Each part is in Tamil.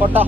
போட்டா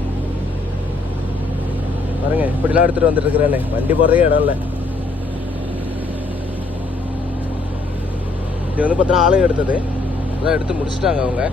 பாருங்க இப்படிலாம் எடுத்துகிட்டு வந்துட்டு இருக்கிறேன்னு வண்டி போகிறதே இடம் இல்லை. இது வந்து பார்த்தீங்கன்னா ஆளுங்க எடுத்தது அதான் எடுத்து முடிச்சுட்டாங்க அவங்க.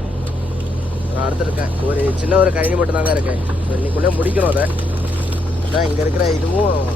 நான் அடுத்துருக்கேன் ஒரு சின்ன ஒரு கழனி மட்டும்தாங்க இருக்கேன். ஸோ இன்னைக்குள்ளே முடிக்கணும் அதை. அதான் இங்கே இருக்கிற இதுவும்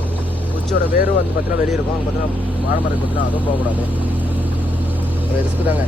குச்சியோட வேரும் வந்து பார்த்தீங்கன்னா வெளியே இருக்கும். அங்கே பார்த்தீங்கன்னா வாழை மரம் பார்த்தீங்கன்னா அதுவும் போகக்கூடாது. ரிஸ்க்கு தாங்க.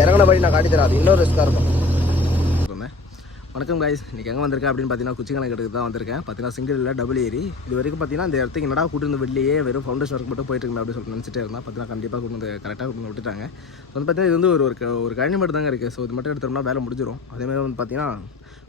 இறங்கின வழி நான் காட்டி தரேன், அது இன்னொரு ரிஸ்க்காக இருக்கும். வணக்கம் காய்ஸ், இன்றைக்கி எங்கே வந்திருக்கேன் அப்படின்னு பார்த்தீங்கன்னா குச்சி கணக்கு எடுத்து தான் வந்திருக்கேன். பார்த்தீங்கன்னா சிங்கிள் இல்லை டபுள் ஏரி. இது வரைக்கும் பார்த்தீங்கன்னா இந்த இடத்துக்கு என்னடா கூட்டு வந்து வெளியே வெறும் ஃபவுண்டேஷன் ஒர்க் மட்டும் போயிட்டு இருக்கேன் அப்படின்னு சொல்லிட்டு நினச்சிட்டே இருந்தால் பார்த்தீங்கன்னா கண்டிப்பாக கூட்டு வந்து கரெக்டாக கூட்டு வந்து விட்டுட்டாங்க. வந்து பார்த்தீங்கன்னா இது வந்து ஒரு கழனி மட்டும் தாங்க இருக்குது. ஸோ இது மட்டும் எடுத்தோம்னா வேலை முடிஞ்சிடும். அதேமாதிரி வந்து பார்த்தீங்கன்னா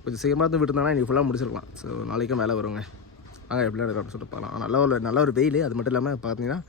கொஞ்சம் சீக்கிரமாக தான் விட்டுருந்தாங்கன்னா இன்றைக்கி ஃபுல்லாக முடிச்சிருக்கலாம். ஸோ நாளைக்கும் வேலை வருவாங்க. நாங்கள் எப்படிலாம் எடுக்கிறோம் அப்படின்னு சொல்லிட்டு பார்க்கலாம். நல்ல ஒரு வெயில். அது மட்டும் இல்லாமல் பார்த்தீங்கன்னா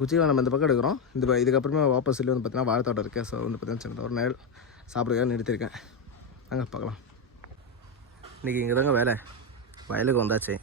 குச்சிகளை நம்ம இந்த பக்கம் எடுக்கிறோம். இதுக்கப்புறமா வாபஸ் சொல்லி வந்து பார்த்தீங்கன்னா வாழைத்தோட்டம் இருக்குது. ஸோ வந்து பார்த்தீங்கன்னா சின்ன ஒரு நேரம் சாப்பிட்றதுக்காக நிறுத்திருக்கேன். நாங்கள் பார்க்கலாம். இன்றைக்கி இங்கே தாங்க வேலை. வயலுக்கு வந்தாச்சு.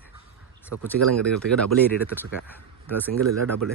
ஸோ குச்சிக்கிழங்கு எடுக்கிறதுக்கு டபுள் ஏரி எடுத்துகிட்ருக்கேன். இதில் சிங்கிள் இல்லை டபுள்.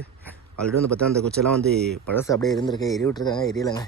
ஆல்ரெடி வந்து பார்த்தா அந்த குச்சியெல்லாம் வந்து பழசு அப்படியே இருந்திருக்கேன். எரி விட்டுருக்காங்க, எரியலைங்க.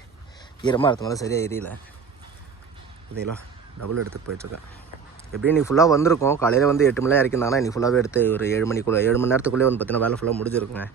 ஈரமாக இருக்கிறதுனால சரியாக எரியலை. பார்த்தீங்களா, டபுள் எடுத்துகிட்டு போயிட்டுருக்கேன். எப்படியும் இன்றைக்கி ஃபுல்லாக வந்திருக்கும். காலையில் வந்து 8 மணிலாம் இறக்கிருந்தாங்கன்னா இன்றைக்கி ஃபுல்லாகவே எடுத்து ஒரு 7 மணி நேரத்துக்குள்ளே வந்து பார்த்தீங்கன்னா வேலை ஃபுல்லாக முடிஞ்சிருக்குங்க.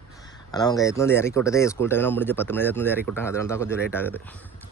ஆனால் அவங்க எடுத்து வந்து இறக்கி விட்டதே ஸ்கூல் டைம்லாம் முடிஞ்சு 10 மணி நேரத்துலேருந்து இறக்கி விட்டாங்க. அதனால தான் கொஞ்சம் லேட் ஆகுது.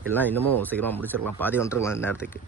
எல்லாம் இன்னமும் சீக்கிரமாக முடிச்சிடலாம். பாதி வந்துருக்கலாம் இந்த நேரத்துக்கு.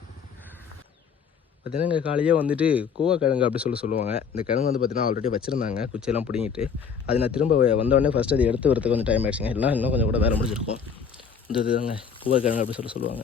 பார்த்தீங்கன்னா இங்கே காலையே வந்துட்டு கூவக்கிழங்கு அப்படி சொல்லுவாங்க. இந்த கிழங்கு வந்து பார்த்தீங்கன்னா ஆல்ரெடி வச்சுருந்தாங்க குச்சியெல்லாம் பிடிங்கிட்டு. அது நான் திரும்ப வந்தோடனே ஃபஸ்ட்டு அது எடுத்து வரதுக்கு கொஞ்சம் டைம் ஆகிடுச்சுங்க. எல்லாம் இன்னும் கொஞ்சம் கூட வேலை முடிச்சிருக்கும். இந்த இதுதாங்க கூவக்கிழங்கு அப்படி சொல்லுவாங்க.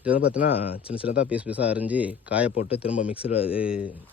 இது வந்து பார்த்தீங்கன்னா சின்ன சின்னதாக பீஸாக அரிஞ்சு காய போட்டு திரும்ப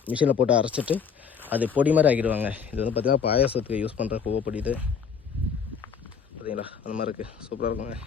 மிஷினில் போட்டு அரைச்சிட்டு அது பொடி மாதிரி ஆக்கிடுவாங்க. இது வந்து பார்த்தீங்கன்னா பாயாசத்துக்கு யூஸ் பண்ணுற கூவப்பொடி. இது பார்த்தீங்களா அந்த மாதிரி இருக்குது, சூப்பராக இருக்குங்க.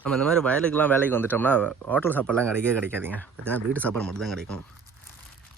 நம்ம இந்த மாதிரி வயலுக்கெலாம் வேலைக்கு வந்துட்டோம்னா ஹோட்டல் சாப்பாடுலாம் கிடைக்காதுங்க. பார்த்தீங்கன்னா வீட்டு சாப்பாடு மட்டும் தான் கிடைக்கும்.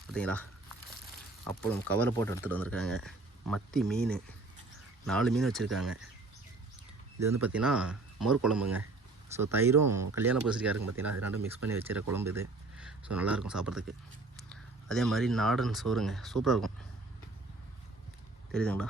பார்த்தீங்களா, அப்புறம் கவரை போட்டு எடுத்துகிட்டு வந்திருக்காங்க. மத்தி மீன் 4 மீன் வச்சுருக்காங்க. இது வந்து பார்த்திங்கன்னா மோர் குழம்புங்க. ஸோ தயிரும் கல்யாண பூசணிக்காய் இருக்கும் பார்த்தீங்கன்னா அது ரெண்டும் மிக்ஸ் பண்ணி வச்சுருக்க குழம்பு இது. ஸோ நல்லாயிருக்கும் சாப்பிட்றதுக்கு. அதே மாதிரி நாடன் சோறுங்க, சூப்பராக இருக்கும். தெரியுதுங்களா?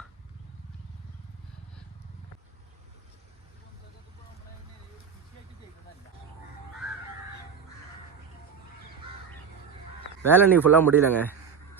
வேலை நீ ஃபுல்லாக முடியலைங்க.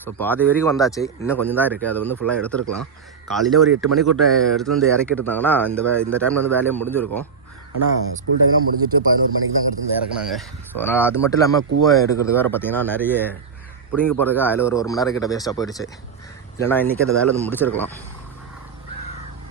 ஸோ பாதி வரைக்கும் வந்தாச்சு. இன்னும் கொஞ்சம் தான் இருக்குது. அதை வந்து ஃபுல்லாக எடுத்துருக்கலாம். காலையில் ஒரு 8 மணிக்கு எடுத்து வந்து இறக்கிட்டு இருந்தாங்கன்னா இந்த டைமில் வந்து வேலையை முடிஞ்சிருக்கும். ஆனால் ஸ்கூல் டைம்லாம் முடிஞ்சிட்டு 11 மணிக்கு தான் எடுத்து வந்து இறக்குனாங்க. ஸோ ஆனால் அது மட்டும் இல்லாமல் கூவை எடுக்கிறதுக்கு வேறு பார்த்திங்கன்னா நிறைய பிடிங்கி போகிறதுக்கு அதில் ஒரு மணி நேரம் கிட்ட வேஸ்ட்டாக போயிடுச்சு. இல்லைனா இன்றைக்கி அந்த வேலை வந்து முடிச்சிருக்கலாம்.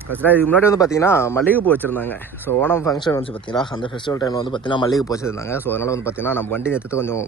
ஃபஸ்ட்டாக இதுக்கு முன்னாடி வந்து பார்த்திங்கன்னா மல்லிகைப்பூ வச்சுருந்தாங்க. ஸோ ஓணம் ஃபங்க்ஷன் வந்து பார்த்திங்கன்னா அந்த ஃபெஸ்டிவல் டைமில் வந்து பார்த்திங்கன்னா மல்லிகைப்பூ வச்சுருந்தாங்க. ஸோ அதனால் வந்து பார்த்திங்கன்னா நம்ம வண்டி நிறுத்துறது கொஞ்சம்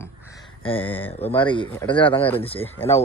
ஒரு மாதிரி இடைஞ்சலாக தாங்க இருந்துச்சு. ஏன்னா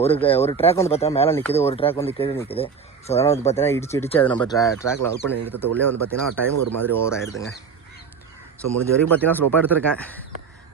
ஒரு ட்ராக் வந்து பார்த்தீங்கன்னா மேலே நிற்கிது, ஒரு ட்ராக் வந்து கீழே நிற்கிது. ஸோ அதனால் வந்து பார்த்தீங்கன்னா இடிச்சு அதை நம்ம ட்ராக்கில் அவுட் பண்ணி நிறுத்தத்துக்குள்ளே வந்து பார்த்திங்கன்னா டைம் ஒரு மாதிரி ஓவர் ஆகிடுதுங்க. ஸோ முடிஞ்ச வரைக்கும் பார்த்திங்கன்னா ஸ்லோப்பாக எடுத்திருக்கேன்.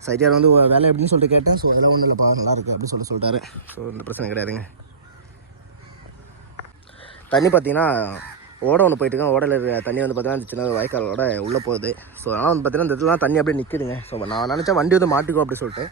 சைட்டியார் வந்து வேலை எப்படின்னு சொல்லிட்டு கேட்டேன். ஸோ அதெல்லாம் ஒன்றும் இல்லைப்பா, நல்லாயிருக்கு அப்படின்னு சொல்லிட்டாரு. ஸோ இந்த பிரச்சனை கிடையாதுங்க. தண்ணி பார்த்திங்கன்னா ஓடை ஒன்று போயிட்டுருக்கேன். ஓடையில் இருக்கிற தண்ணி வந்து பார்த்திங்கன்னா சின்ன வாய்க்காலோட உள்ளே போகுது. ஸோ அதனால் வந்து பார்த்திங்கன்னா இந்த இடத்துலாம் தண்ணி அப்படியே நிற்குதுங்க. ஸோ நான் நினச்சேன் வண்டி வந்து மாட்டிக்கும் அப்படின்னு சொல்லிட்டு.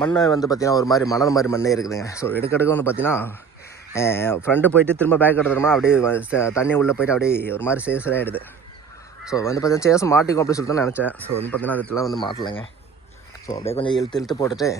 மண்ணை வந்து பார்த்திங்கன்னா ஒரு மாதிரி மணல் மாதிரி மண்ணே இருக்குதுங்க. ஸோ எடுக்க வந்து பார்த்திங்கன்னா ஃப்ரண்ட்டு போயிட்டு திரும்ப பேக் எடுத்துட்டோம்னா அப்படியே தண்ணி உள்ளே போயிட்டு அப்படியே ஒரு மாதிரி சேஸாகிடுது. ஸோ வந்து பார்த்திங்கன்னா சேஸை மாட்டிக்கும் அப்படின்னு சொல்லிட்டு தான் நினச்சேன். ஸோ வந்து பார்த்திங்கன்னா இடத்துலாம் வந்து மாட்டலைங்க. ஸோ அப்படியே கொஞ்சம் இழுத்து போட்டுட்டு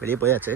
வெளியே போயாச்சு.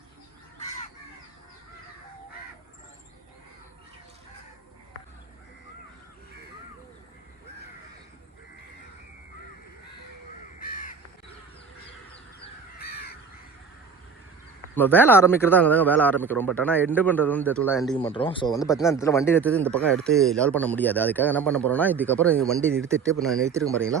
நம்ம வேலை ஆரம்பிக்கிறதா அங்கே தாங்க வேலை ஆரம்பிக்கிறோம். பட் ஆனால் எண்டு பண்ணுறது வந்து இந்த இடத்துல எண்டிங் பண்ணுறோம். ஸோ வந்து பார்த்திங்கன்னா இந்த இடத்துல வண்டி நிறுத்தி இந்த பக்கம் எடுத்து லெவல் பண்ண முடியாது. அதுக்காக என்ன பண்ண போகிறோம்னா இதுக்கப்புறம் வண்டி நிறுத்திட்டு இப்போ நான் நிறுத்திருக்கேன் பாருங்களா,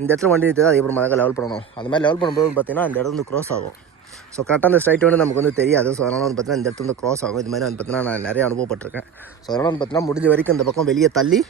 இந்த இடத்துல வண்டி நிறுத்தி அதுக்கப்புறம் தான் லெவல் பண்ணணும். அந்த மாதிரி லெவல் பண்ணும்போது பார்த்திங்கன்னா இந்த இடத்துல வந்து க்ராஸ் ஆகும். ஸோ கரெக்டாக அந்த ஸ்ட்ரைட் வந்து நமக்கு வந்து தெரியாது. ஸோ அதனால் வந்து பார்த்திங்கன்னா இந்த இடத்துல வந்து க்ராஸ் ஆகும். இது மாதிரி வந்து பார்த்திங்கன்னா நான் நிறைய அனுபவப்பட்டிருக்கேன். ஸோ அதனால் வந்து பார்த்திங்கன்னா முடிஞ்ச வரைக்கும் இந்த பக்கம் வெளியே தள்ளி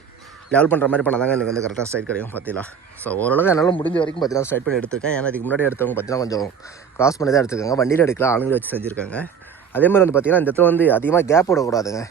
லெவல் பண்ணுற மாதிரி பண்ணாதாங்க எனக்கு வந்து கரெக்டாக ஸ்ட்ரைட் கிடைக்கும். பார்த்தீங்களா? ஸோ ஓரளவு என்னால் முடிஞ்ச வரைக்கும் பார்த்திங்கன்னா ஸ்ட்ரைட் பண்ணி எடுத்துருக்கேன். ஏன்னா இதுக்கு முன்னாடி எடுத்தவங்க பார்த்திங்கன்னா கொஞ்சம் க்ராஸ் பண்ணி தான் எடுத்துருக்காங்க. வண்டியில் எடுக்கலாம், ஆளுங்களை வச்சு செஞ்சுருக்காங்க. அதே மாதிரி வந்து பார்த்திங்கன்னா இந்த இடத்துல வந்து அதிகமாக கேப் விடக்கூடாதுங்க.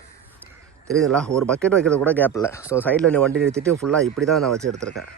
தெரியுதுங்களா? ஒரு பக்கெட் வைக்கிறது கூட கேப் இல்லை. ஸோ சைடில் நீ வண்டி நிறுத்திட்டு ஃபுல்லாக இப்படி தான் நான் வச்சு எடுத்துருக்கேன்.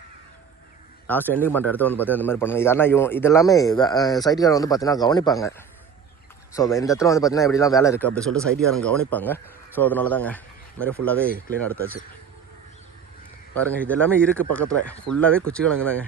லாஸ்ட் எண்டிங் பண்ணுற இடத்துல வந்து பார்த்திங்கன்னா இந்த மாதிரி பண்ணுங்கள். இதெல்லாம் இதெல்லாமே சைட்காரங்க வந்து பார்த்திங்கன்னா கவனிப்பாங்க. ஸோ இந்த இடத்துல வந்து பார்த்திங்கன்னா எப்படிலாம் வேலை இருக்குது அப்படின்னு சொல்லிட்டு சைட்காரங்க கவனிப்பாங்க. ஸோ அதனால தாங்க இந்த மாதிரி ஃபுல்லாகவே க்ளீனாக எடுத்தாச்சு. பாருங்கள், இது எல்லாமே இருக்குது பக்கத்தில். ஃபுல்லாகவே குச்சிக்கிழங்கு தாங்க.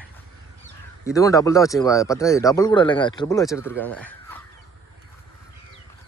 இதுவும் டபுள் தான் வச்சு பார்த்தீங்கன்னா டபுள் கூட இல்லைங்க, ட்ரிபிள் வச்சு எடுத்துருக்காங்க.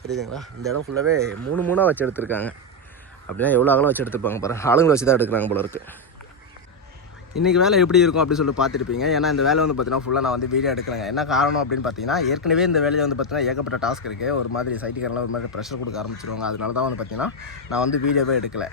தெரியுதுங்களா? இந்த இடம் ஃபுல்லாகவே 3 வச்சு எடுத்துருக்காங்க. அப்படின்னா எவ்வளோ அகலம் வச்சு எடுத்துருப்பாங்க பாருங்கள். ஆளுங்களை வச்சு தான் எடுக்கிறாங்க போல இருக்குது. இன்றைக்கி வேலை எப்படி இருக்கும் அப்படின்னு சொல்லி பார்த்துருப்பீங்க. ஏன்னா இந்த வேலை வந்து பார்த்தீங்கன்னா ஃபுல்லாக நான் வந்து வீடியோ எடுக்கிறேங்க. என்ன காரணம் அப்படின்னு பார்த்தீங்கன்னா, ஏற்கனவே இந்த வேலையை வந்து பார்த்தீங்கன்னா ஏகப்பட்ட டாஸ்க் இருக்குது. ஒரு மாதிரி சைட்டுக்காரெலாம் ஒரு மாதிரி ப்ரெஷர் கொடுக்க ஆரம்பிச்சிருவாங்க. அதனால தான் வந்து பார்த்தீங்கன்னா நான் வந்து வீடியோவே எடுக்கலை.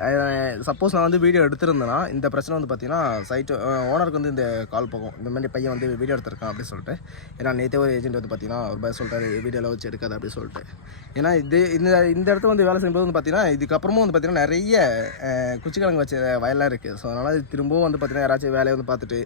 சப்போஸ் நான் வந்து வீடியோ எடுத்திருந்தேன்னா இந்த பிரச்சனை வந்து பார்த்தீங்கன்னா சைட்டு ஓனருக்கு வந்து இந்த கால் போகும், இந்த மாதிரி பையன் வந்து வீடியோ எடுத்திருக்கான் அப்படின்னு சொல்லிட்டு. ஏன்னா நேற்றே ஒரு ஏஜென்ட் வந்து பார்த்தீங்கன்னா ஒரு மாதிரி சொல்லிட்டாரு, வீடியோவில் வச்சு எடுக்காது அப்படின்னு சொல்லிட்டு. ஏன்னா இந்த இடத்துல வந்து வேலை செய்யும்போது வந்து பார்த்தீங்கன்னா இதுக்கப்புறமும் வந்து பார்த்தீங்கன்னா நிறைய குச்சிக்கிழங்கு வச்ச வயலாக இருக்குது. ஸோ அதனால் திரும்பவும் வந்து பார்த்தீங்கன்னா யாராச்சும் வேலையை வந்து பார்த்துட்டு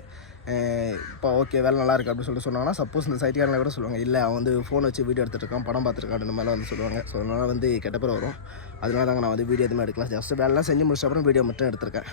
இப்போ ஓகே வேலை நல்லா இருக்குது அப்படின்னு சொல்லிட்டு சொன்னாங்கன்னா, சப்போஸ் இந்த சைட்டுக்காரங்களை கூட சொல்லுவாங்க, இல்லை அவன் வந்து ஃபோன் வச்சு வீடியோ எடுத்துகிட்ருக்கான், படம் பார்த்துருக்கான் அந்த மாதிரிலாம் வந்து சொல்லுவாங்க. ஸோ அதனால் வந்து கெட்ட பேர் வரும். அதனால தாங்க நான் வந்து வீடியோ எதுவுமே எடுக்கலாம். ஜஸ்ட் வேலைலாம் செஞ்சு முடிச்ச அப்புறம் வீடியோ மட்டும் எடுத்திருக்கேன்.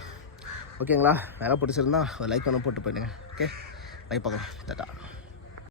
ஓகேங்களா? வேலை பிடிச்சிருந்தா ஒரு லைக் பண்ண போட்டு போயிடுங்க. ஓகே, லைக் பார்க்கலாம். டாட்டா.